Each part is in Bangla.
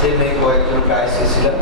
সেমনি কয়েকজনকে আইসিছিলাম।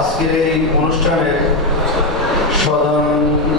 আজকের এই অনুষ্ঠানের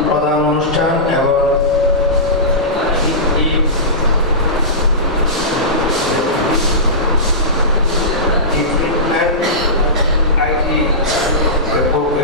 প্রধান অনুষ্ঠান এবং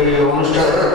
এই অনুষ্ঠানের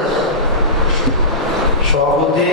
সভাপতি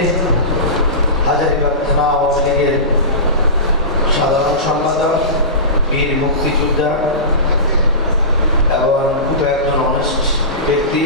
হাজারীবাগ থানা আওয়ামী লীগের সাধারণ সম্পাদক বীর মুক্তিযোদ্ধা এবং খুব একজন অনেস্ট ব্যক্তি,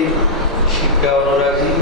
শিক্ষা অনুরাগী,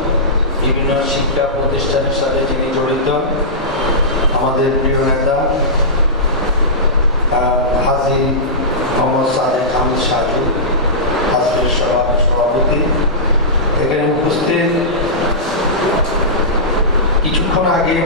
বিভিন্ন শিক্ষা প্রতিষ্ঠানের সাথে যিনি জড়িত, আমাদের প্রিয় নেতা হাজী মোহাম্মদ সাদেক আহমেদ সাজু, আজকের সভাপতি। এখানে উপস্থিত কিছুক্ষণ আগে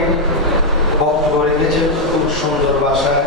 বক্তব্য রেখেছেন খুব সুন্দর ভাষায়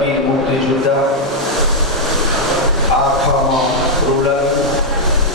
বীর মুক্তিযোদ্ধা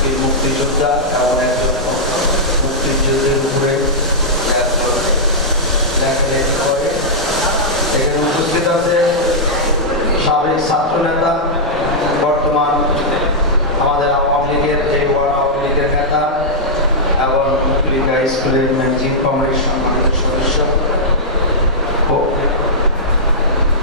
বীর মুক্তিযোদ্ধা এমন একজন মুক্তিযুদ্ধের উপরে লেখালেখি করে। এখানে উপস্থিত আছে সাবেক ছাত্র নেতা, বর্তমান আমাদের আওয়ামী লীগের আওয়ামী লীগের নেতা এবং মুক্তিযোদ্ধা স্কুলের ম্যানেজিং কমিটির সম্মানিত সদস্য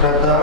নেতা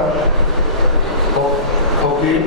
ফকির,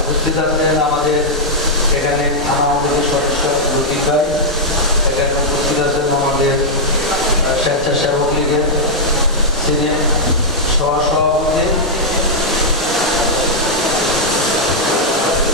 উপস্থিত আছেন আমাদের এখানে থানা আমাদের সদস্য লতিফ ভাই, এখানে উপস্থিত আছেন আমাদের স্বেচ্ছাসেবক লীগের সিনিয়র সহসভাপতি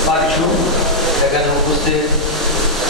পারিশু, এখানে উপস্থিত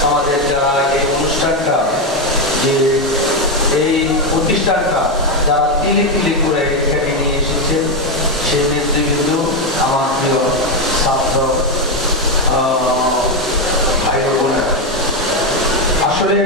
আমাদের যারা এই অনুষ্ঠানটা যে এই প্রতিষ্ঠানটা যারা তিলি তিলি করে এখানে নিয়ে এসেছেন সেই নেতৃবৃন্দ, আমার প্রিয় ছাত্র ভাই বোনেরা, আসলে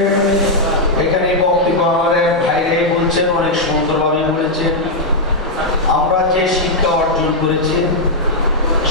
এখানে বক্তব্য আমাদের ভাইরাই বলছেন, অনেক সুন্দরভাবে বলেছেন। আমরা যে শিক্ষা অর্জন করেছি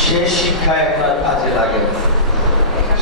সে শিক্ষা আপনার কাজে লাগে না,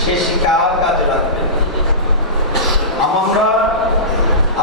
সে শিক্ষা আর কাজে লাগবে।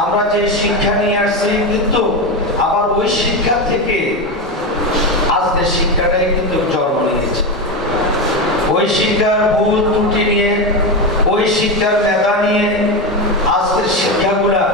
আমরা যে শিক্ষা নিয়ে আসছি কিন্তু আবার ওই শিক্ষা থেকে আজকের শিক্ষাটাই কিন্তু জন্ম নিয়েছে। ওই শিক্ষার ভুল ত্রুটি নিয়ে, ওই শিক্ষার মেধা নিয়ে আজকের শিক্ষাগুলা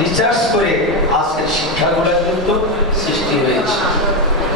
রিসার্চ করে আজকের শিক্ষাগুলা কিন্তু সৃষ্টি হয়েছে।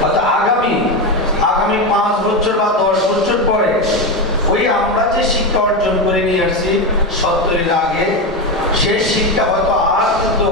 অর্থাৎ আগামী 5 বছর বা 10 বছর পরে ওই আমরা যে শিক্ষা অর্জন করে নিয়ে আসছি 70-এর আগে, সেই শিক্ষা হয়তো আর কিন্তু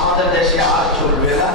আমাদের দেশে আর চলবে না,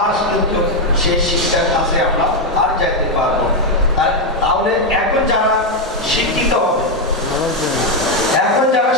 আর কিন্তু সেই শিক্ষার কাছে আমরা আর যেতে পারবো। তাহলে এখন যারা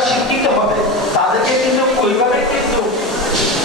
শিক্ষিত হবে তাদেরকে কিন্তু ওইভাবে কিন্তু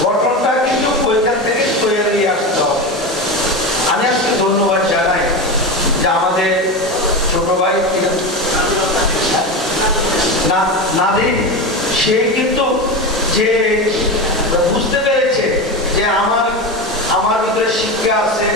গঠনটা কিন্তু ওইখান থেকে তৈরি আসতে হবে। আমি আজকে ধন্যবাদ জানাই যে আমাদের ছোট ভাই নাদিম, সে কিন্তু যে বুঝতে পেরেছে যে আমার ভিতরে শিক্ষা আছে,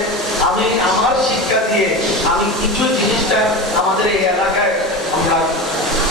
আমি আমার শিক্ষা দিয়ে আমি কিছু জিনিসটা আমাদের এই এলাকায় আমরা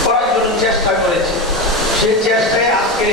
করার জন্য চেষ্টা করেছি। সেই চেষ্টায় আজকে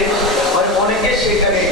অনেকে সেখানে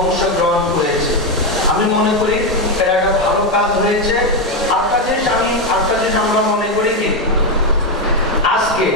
অংশগ্রহণ করেছে। আমি মনে করি এটা একটা ভালো কাজ হয়েছে। আরেকটা জিনিস আমরা মনে করি কি, আজকে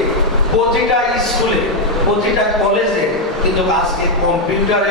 প্রতিটা স্কুলে, প্রতিটা কলেজে কিন্তু আজকে কম্পিউটার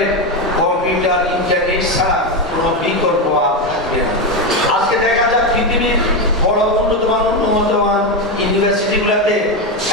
ইন্টারনেট ছাড়া কোনো বিকল্প থাকবে না। আজকে দেখা যায় পৃথিবীর বড় উন্নতমান ইউনিভার্সিটিগুলোতে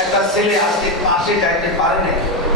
একটা ছেলে আজকে ক্লাসে যাইতে পারে না,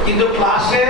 কিন্তু ক্লাসের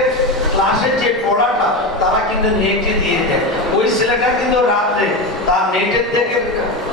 যে পড়াটা তারা কিন্তু নেটে দিয়ে দেয়। ওই ছেলেটা কিন্তু রাত্রে তার নেটের থেকে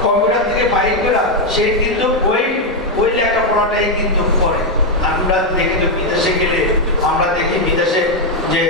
কম্পিউটার থেকে বাইর করে সে কিন্তু ওই লেখাপড়াটাই কিন্তু করে। আমরা দেখি তো বিদেশে গেলে আমরা দেখি বিদেশে যে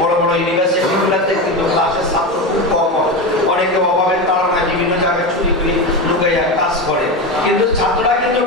বড় বড় ইউনিভার্সিটিগুলোতে কিন্তু ক্লাসের ছাত্র খুব কম হয়। অনেকে অভাবের কারণে বিভিন্ন জায়গায় চুরি করে লুকাইয়া কাজ করে, কিন্তু ছাত্ররা কিন্তু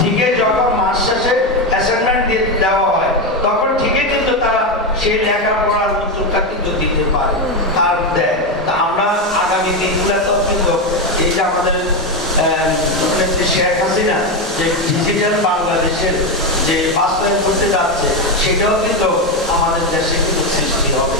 ঠিকই যখন মাস শেষে অ্যাসাইনমেন্ট দেওয়া হয় তখন ঠিকই কিন্তু তারা সেই লেখাপড়ার উত্তরটা কিন্তু দিতে পারে আর দেয়। তা আমরা আগামী দিনগুলোতেও কিন্তু এই যে আমাদের শেখ হাসিনা যে ডিজিটাল বাংলাদেশের যে বাস্তবায়ন করতে যাচ্ছে সেটাও কিন্তু আমাদের দেশে কিন্তু সৃষ্টি হবে।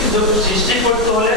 কিন্তু সৃষ্টি করতে হলে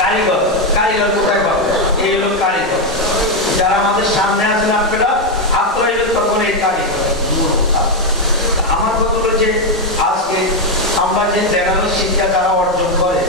কারিগর, কারিগর কোথায় পাবো? এই হলো কারিগর। যারা আমাদের সামনে আছেন আপনারা এলো তখন এই কারিগর। আমার কথা হলো যে আজকে আমরা যে জেনারেল শিক্ষা যারা অর্জন করে,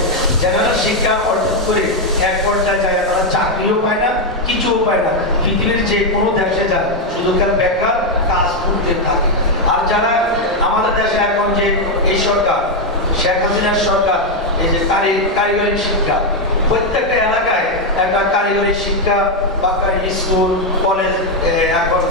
জেনারেল শিক্ষা অর্জন করে এক পর্যায়ে যায় তারা চাকরিও পায় না, কিছুও পায় না। পৃথিবীর যে কোনো দেশে যায় শুধু খেলে বেকার কাজ করতে থাকে। আর যারা আমাদের দেশে এখন যে এই সরকার, শেখ হাসিনার সরকার, এই যে কারিগরি শিক্ষা, প্রত্যেকটা এলাকায় একটা কারিগরি শিক্ষা বা স্কুল কলেজ এখন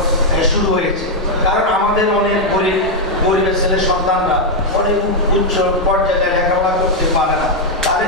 শুরু হয়েছে। কারণ আমাদের অনেক গরিবের ছেলে সন্তানরা অনেক উচ্চ পর্যায়ে লেখাপড়া করতে পারে না।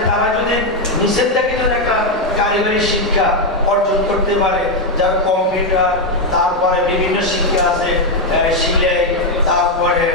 তারা যদি নিষেধ থেকে যদি একটা কারিগরি শিক্ষা অর্জন করতে পারে, যার কম্পিউটার, তারপরে বিভিন্ন শিক্ষা আছে, সিলাই, তারপরে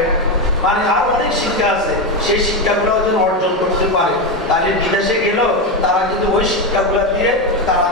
মানে আরো অনেক শিক্ষা আছে, সেই শিক্ষাগুলো যদি অর্জন করতে পারে তাহলে বিদেশে গেলেও তারা কিন্তু ওই শিক্ষাগুলো দিয়ে তারা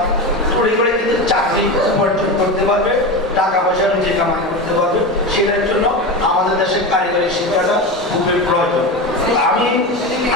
তৈরি করে কিন্তু চাকরি অর্জন করতে পারবে, টাকা পয়সা নিজে কামাই করতে পারবে। সেটার জন্য আমাদের দেশের কারিগরি শিক্ষাটা খুবই প্রয়োজন।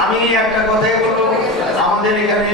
আমি একটা কথাই বলবো, আমাদের এখানে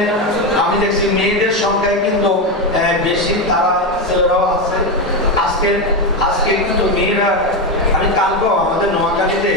আমি দেখছি মেয়েদের সংখ্যায় কিন্তু বেশি, তারা ছেলেরাও আছে। আজকে কিন্তু মেয়েরা, আমি কালকেও আমাদের নোয়াখালীতে,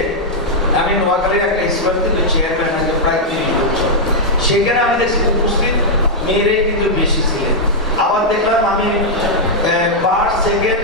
আমি নোয়াখালীর একটা স্কুল কিন্তু চেয়ারম্যান আছে প্রায় 30 বছর, সেখানে আমি দেখছি উপস্থিত মেয়েরাই কিন্তু বেশি ছিলেন। আবার দেখলাম আমি ফার্স্ট সেকেন্ড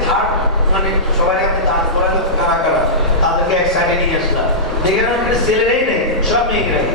থার্ড মানে সবাই আমি দান করালাম কারা তাদেরকে এক সাইডে নিয়ে আসলাম, দেখলাম ছেলেরাই নেই, সব মেয়েরাই,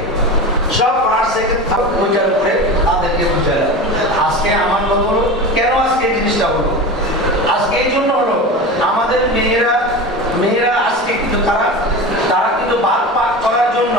সব ফার্স্ট সেকেন্ড থার্ড বোঝার করে তাদেরকে বুঝালাম। আজকে আমার মত হলো কেন আজকে এই জিনিসটা হলো, আজকে এই জন্য হলো আমাদের মেয়েরা আজকে কিন্তু তারা কিন্তু ভাত পাক করার জন্য,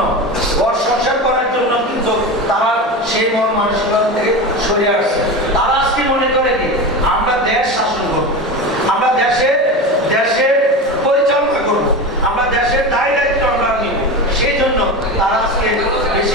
ঘর সংসার করার জন্য কিন্তু তারা সেই মন মানসিকতা থেকে সরে আসছে। তারা আজকে মনে করে কি আমরা দেশ শাসন করব, আমরা দেশের পরিচালনা করব, আমরা দেশের দায়িত্ব আমরা নিব। সেই জন্য তারা আজকে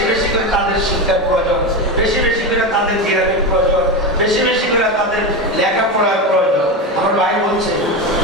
বেশি করে তাদের শিক্ষার প্রয়োজন, বেশি করে তাদের জ্ঞানের প্রয়োজন, বেশি করে তাদের লেখাপড়ার প্রয়োজন। আমার ভাই বলছে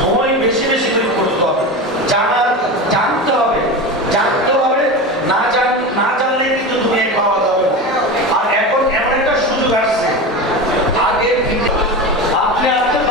বই বেশি করে পড়তে হবে, জানতে হবে, না জানলে কিন্তু দুনিয়ায় পাওয়া যাবে না। আর এখন এমন একটা সুযোগ আসছে, আগে আপনি আপনার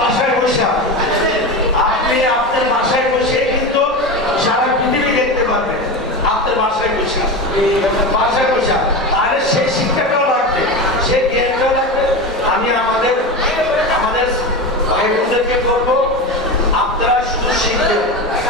বাসায় বসে কিন্তু সারা পৃথিবী দেখতে পারবেন, আপনার বাসায় বসে তাহলে সেই শিক্ষাটাও লাগবে, সেই জ্ঞানটাও লাগবে। আমি আমাদের ভাই বোনদেরকে বলবো, আপনারা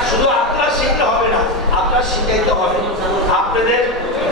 শুধু আপনারা শিখতে হবে না, আপনারা শিখাইতে হবে।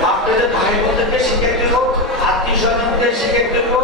আপনাদের ভাই বোনদেরকে শিখাইতে দেবো, আত্মীয় স্বজনকে শিখাইতে দেবো,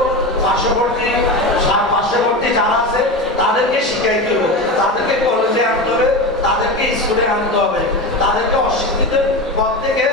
পার্শ্ববর্তী যারা আছে তাদেরকে শিখাইতে দেবো, তাদেরকে কলেজে আনতে হবে, তাদেরকে স্কুলে আনতে হবে, তাদেরকে অশিক্ষিত পথ থেকে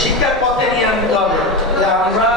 শিক্ষার পথে নিয়ে আনতে হবে। আমরা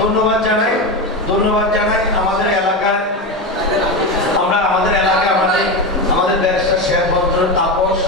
ধন্যবাদ জানাই আমাদের এলাকায়, আমাদের ব্যারিস্টার শেখ বদরুল তাপস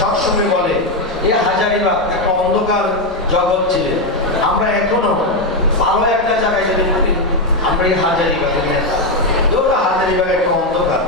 সবসময় বলে এই হাজারীবাগ একটা অন্ধকার জগৎ ছিলেন, আমরা এখনো ভালো একটা জায়গায় যদি বলি আমরা এই হাজারীবাগের নেতা। হাজারীবাগ একটা অন্ধকার,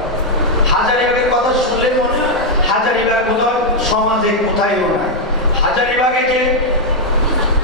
হাজারীবাগের কথা শুনলে মনে হয় হাজারীবাগ বোধহয় সমাজে কোথায়ও নাই। হাজারীবাগে যে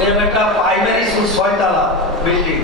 এরকম একটা প্রাইমারি স্কুল 6 তলা বিল্ডিং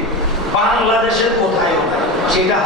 বাংলাদেশের কোথায়ও নাই, সেটা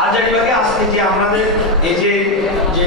হাজারীবাগে আজকে যে আমাদের এই যে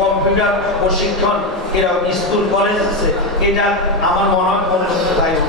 কম্পিউটার প্রশিক্ষণ এরকম স্কুল কলেজ আছে, এটা আমার মনে হয় কোনো কোথায়ও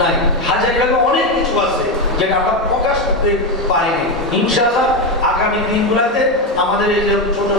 নাই। হাজারীবাগে অনেক কিছু আছে যেটা আমরা প্রকাশ করতে পারিনি। ইনশাআল্লাহ আগামী দিনগুলোতে আমাদের এই যে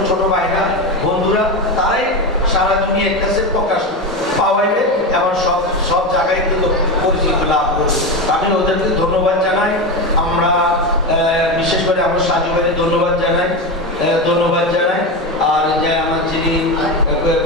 ছোট ভাইরা বন্ধুরা তারাই সারা দুনিয়ার কাছে প্রকাশ পাওয়াইবে এবং সব জায়গায় কিন্তু পরিচিতি লাভ করবে। আমি ওদেরকে ধন্যবাদ জানাই। আমরা বিশেষ করে আমরা সাজু ভাইকে ধন্যবাদ জানাই। আর যে আমার যিনি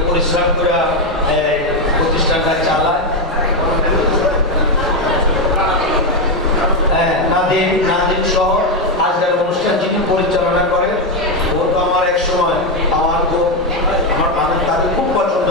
পরিশ্রম করে প্রতিষ্ঠানটা চালায় নাদিম সহ আজকের অনুষ্ঠান যিনি পরিচালনা করেন, ওর তো আমার এক সময় আমার তাকে খুব পছন্দ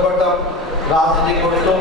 করতাম, রাজনীতি করতো,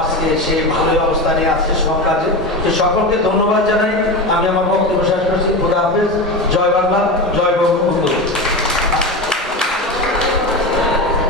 আজকে সে ভালোই অবস্থানে আছে সব কাজে। সকলকে ধন্যবাদ জানাই। আমি আমার বক্তব্য শেষ করছি। খোদা হাফেজ। জয় বাংলা, জয় বঙ্গবন্ধু।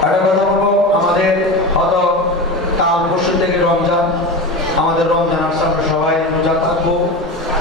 একটা কথা বলবো, থেকে রমজান, আমাদের রমজান আসছে, আমরা সবাই রোজা থাকবো।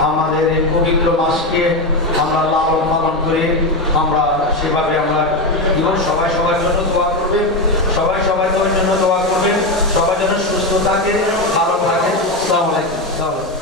আমাদের এই পবিত্র মাসকে আমরা লালন পালন করে আমরা সেভাবে আমরা জীবন সবাই সবার জন্য দোয়া করবেন, সবাই সবার জন্য দোয়া করবেন, সবার জন্য সুস্থ থাকে, ভালো থাকে। আসসালামু আলাইকুম।